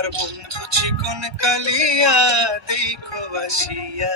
আমার বন্ধু চিকন কালিয়া দেখো আসিয়া,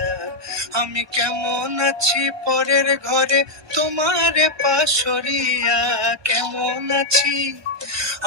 আমি কেমন আছি পরের ঘরে তোমারে পাশরিয়া। কেমন আছি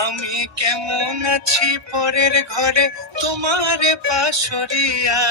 আমি, কেমন আছি পরের ঘরে তোমারে পাশরিয়া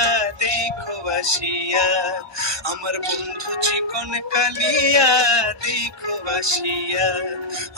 দেখো আসিয়া। আমার বন্ধু চিকন কালিয়া দেখো আসিয়া,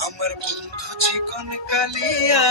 আমার বন্ধু চিকন কালিয়া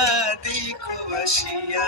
দেখো আসিয়া।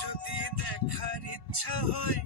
যদি দেখার ইচ্ছা হয়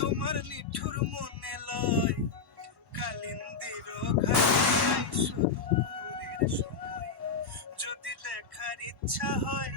তোমার নিঠুর মনে লয়, কালিন্দির ঘাটে দুপুরের সময়। যদি দেখার ইচ্ছা হয়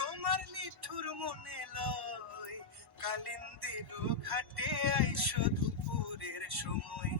তোমার নিঠুর মনে লয়, কালিন্দির ঘাটে আইসো দুপুরের সময়।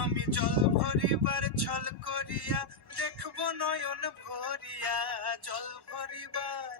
আমি জল ভরিবার ছল করিয়া দেখব নয়ন ভরিয়া, জল ভরিবার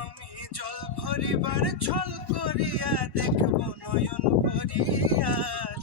আমি জল ভরিবার ছল করিয়া দেখব নয়ন ভরিয়া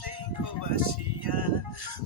দেখো আসিয়া।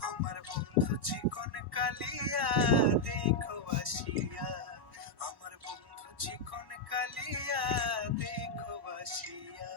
আমার বন্ধু চিকন কালিয়া দেখো আসিয়া, আমার বন্ধু চিকন কালিয়া দেখো আসিয়া।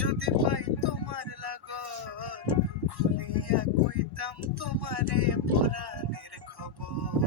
যদি পাই তোমার লাগর, খুলিয়া কইতাম তোমারে পরাণের খবর।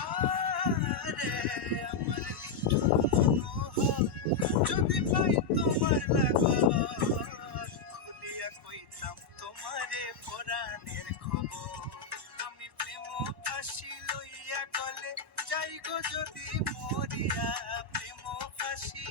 আরে আমার নিঠুর মনোহর, যদি পাই তোমার লাগর, খুলিয়া কইতাম তোমারে পরাণের খবর। আমি প্রেম ফাঁসি লইয়া গলে যাই গো যদি মরিয়া, প্রেম ফাঁসি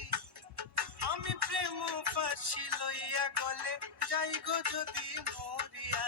আমি প্রেম ফাঁসি লইয়া গলে যাই গো যদি মরিয়া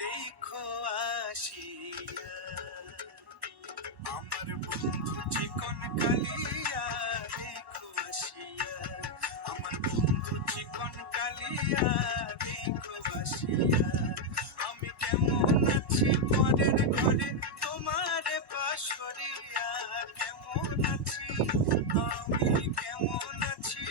দেখো আসিয়া। আমার বন্ধু চিকন কালিয়া দেখো আসিয়া, আমার বন্ধু চিকন কালিয়া দেখো আসিয়া।